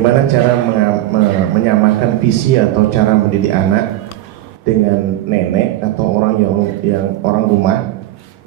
bagaimana cara menyamakan visi atau cara mendidik anak dengan nenek atau orang yang orang rumah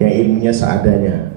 yang ilmunya seadanya.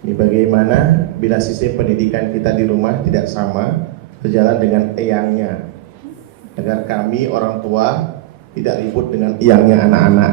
Ini bagaimana bila sistem pendidikan kita di rumah tidak sama sejalan dengan eyangnya, agar kami orang tua tidak ribut dengan eyangnya anak-anak.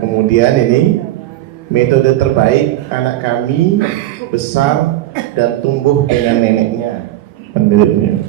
Kemudian ini metode terbaik anak kami besar dan tumbuh dengan neneknya, pendidikannya.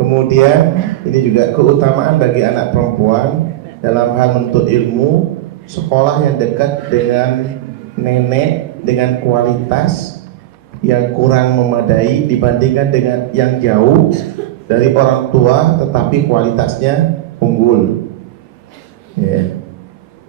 Kemudian ini juga keutamaan bagi anak perempuan dalam hal menuntut ilmu, sekolah yang dekat dengan nenek dengan kualitas yang kurang memadai dibandingkan dengan yang jauh dari orang tua tetapi kualitasnya unggul.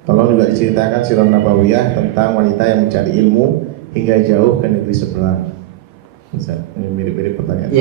Tolong juga diceritakan sirah nabawiyah tentang wanita yang mencari ilmu hingga jauh ke negeri sebelah. Ini mirip-mirip pertanyaan.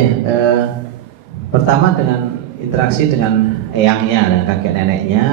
Pertama dengan interaksi dengan eyangnya dan kakek neneknya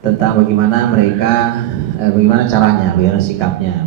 tentang bagaimana mereka, bagaimana caranya, bagaimana sikapnya.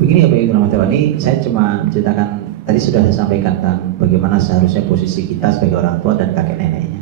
Begini ya Pak Ibu Rahmatullah, saya cuma ceritakan tadi sudah saya sampaikan tentang bagaimana seharusnya posisi kita sebagai orang tua dan kakek neneknya.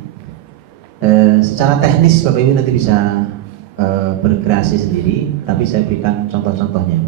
Secara teknis Bapak Ibu nanti bisa berkreasi sendiri, tapi saya berikan contoh-contohnya.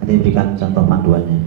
Nanti berikan contoh panduannya.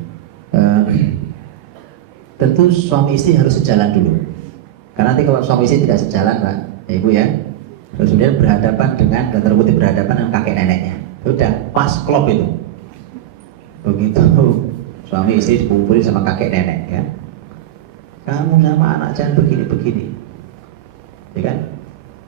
Tentu suami istri harus sejalan dulu, karena nanti kalau suami istri tidak sejalan Pak Ibu ya, terus kemudian berhadapan dengan berhadapan dengan kakek neneknya, udah pas klop itu. Begitu suami istri dikumpulin sama kakek nenek ya, kamu sama anak jangan begini-begini, ya kan?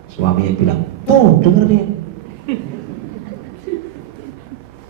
Suaminya bilang, tuh dengerin.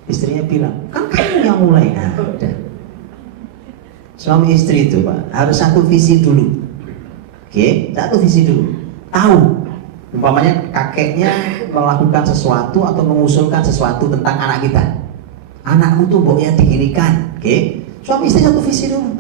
Istrinya bilang, kan kamu yang mulai. Nah, udah. Suami istri itu Pak harus satu visi dulu. Oke, satu visi dulu. Tahu, umpamanya kakeknya melakukan sesuatu atau mengusulkan sesuatu tentang anak kita. Anakmu tuh pokoknya diginikan. Oke, suami istri satu visi dulu.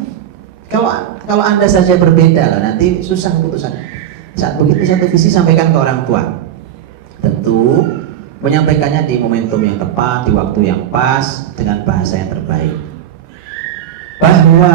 Kalau Anda saja berbeda lah, nanti susah keputusan. Saat begitu satu visi sampaikan ke orang tua. Tentu menyampaikannya di momentum yang tepat, di waktu yang pas, dengan bahasa yang terbaik. Bahwa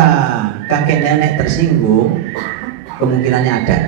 kakek nenek tersinggung kemungkinannya ada,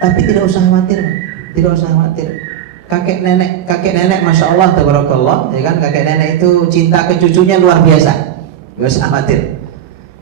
tapi tidak usah khawatir, tidak usah khawatir. Kakek nenek masya Allah tabarakallah, ya kan, kakek nenek itu cinta ke cucunya luar biasa, tidak usah khawatir.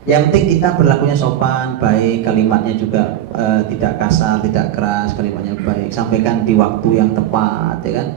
Yang penting kita berlakunya sopan, baik, kalimatnya juga tidak kasar, tidak keras, kalimatnya baik, sampaikan di waktu yang tepat, ya kan,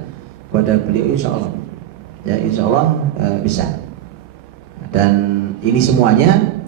kepada beliau, insya Allah, ya insya Allah bisa. Dan ini semuanya,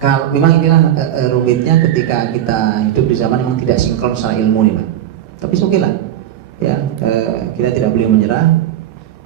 kalau memang inilah rumitnya ketika kita hidup di zaman memang tidak sinkron secara ilmu nih Pak. Tapi oke lah, ya kita tidak boleh menyerah.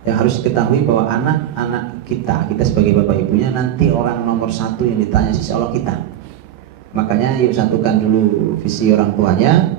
Yang harus diketahui bahwa anak-anak kita sebagai bapak ibunya nanti orang nomor satu yang ditanya sisi Allah kita. Makanya yuk satukan dulu visi orang tuanya,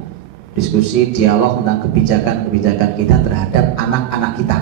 diskusi, dialog tentang kebijakan-kebijakan kita terhadap anak-anak kita.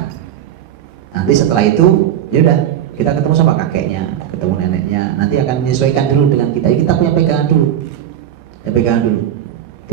Nanti setelah itu, yaudah kita ketemu sama kakeknya, ketemu neneknya, nanti akan menyesuaikan dulu dengan kita. Kita punya pegangan dulu,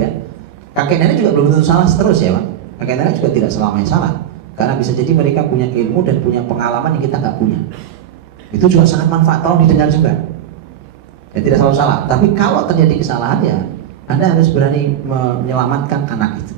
ya. Kakek nenek juga belum tentu salah terus ya Pak. Kakek nenek juga tidak selamanya salah, karena bisa jadi mereka punya ilmu dan punya pengalaman yang kita nggak punya. Itu juga sangat manfaat, tolong didengar juga. Ya tidak selalu salah, tapi kalau terjadi kesalahan ya Anda harus berani menyelamatkan anak itu.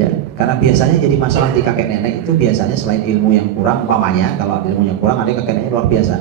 Ya, karena biasanya jadi masalah di kakek nenek itu biasanya selain ilmu yang kurang, umpamanya kalau ilmunya kurang, ada kakek nenek luar biasa.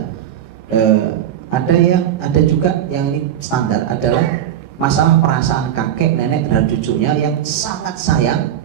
Ada juga yang ini standar adalah masalah perasaan kakek nenek terhadap cucunya yang sangat sayang,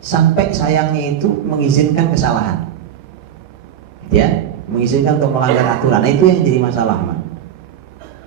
sampai sayangnya itu mengizinkan kesalahan, ya, mengizinkan untuk melanggar aturan. Nah, itu yang jadi masalah, Mas.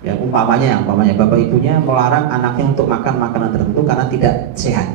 Ya, umpamanya bapak ibunya melarang anaknya untuk makan makanan tertentu karena tidak sehat.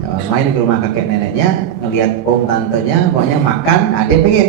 Main ke rumah kakek neneknya, ngelihat om tantenya pokoknya makan, dia pengen.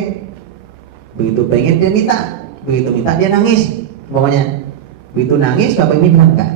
Begitu pengen dia minta, begitu minta dia nangis. Pokoknya begitu nangis, bapak ini bilang enggak.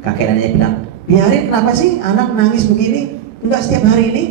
Kakek neneknya bilang, biarin, kenapa sih anak nangis begini? Enggak setiap hari ini.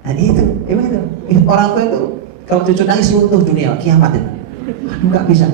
Nah itu orang tua itu kalau cucu nangis runtuh dunia, kiamat itu. Enggak bisa.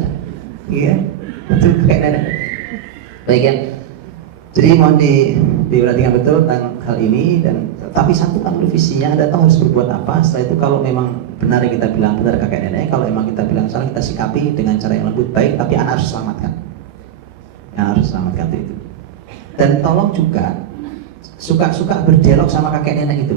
Iya, itu kakek nenek. Baik ya. Jadi mohon diperhatikan betul tentang hal ini, dan tapi satukan dulu visinya. Anda tahu harus berbuat apa. Setelah itu kalau memang benar yang kita bilang benar kakek nenek, kalau memang kita bilang salah, kita sikapi dengan cara yang lembut baik, tapi anak harus selamatkan. Anak harus selamatkan itu. Dan tolong juga suka-suka berdialog sama kakek nenek itu,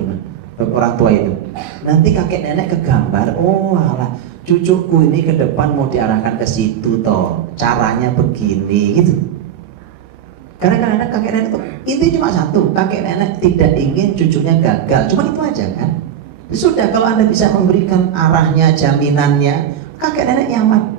orang tua itu. Nanti kakek nenek kegambar, oh alah, cucuku ini ke depan mau diarahkan ke situ toh, caranya begini gitu. Karena kadang-kadang kakek nenek itu intinya cuma satu, kakek nenek tidak ingin cucunya gagal, cuma itu aja kan. Sudah, kalau Anda bisa memberikan arahnya, jaminannya, kakek nenek nyaman.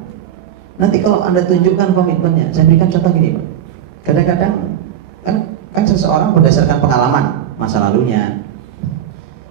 Nanti kalau Anda tunjukkan komitmennya, saya berikan contoh gini Pak. Kadang-kadang kan seseorang berdasarkan pengalaman masa lalunya.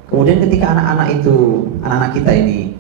Kemudian ketika anak-anak kita ini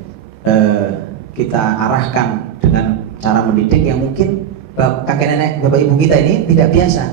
kita arahkan dengan cara mendidik yang mungkin kakek nenek, bapak ibu kita ini tidak biasa.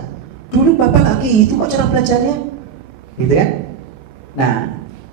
Dulu bapak lagi itu kok cara belajarnya, gitu kan? Nah,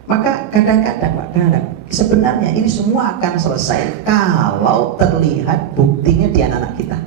maka kadang-kadang sebenarnya ini semua akan selesai kalau terlihat buktinya di anak-anak kita.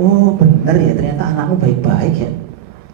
Oh benar ya, ternyata anakmu baik-baik ya,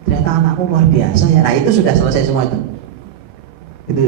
ternyata anakmu luar biasa ya. Nah itu sudah selesai semua itu. Itu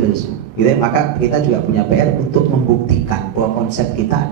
gitu ya, maka kita juga punya PR untuk membuktikan bahwa konsep kita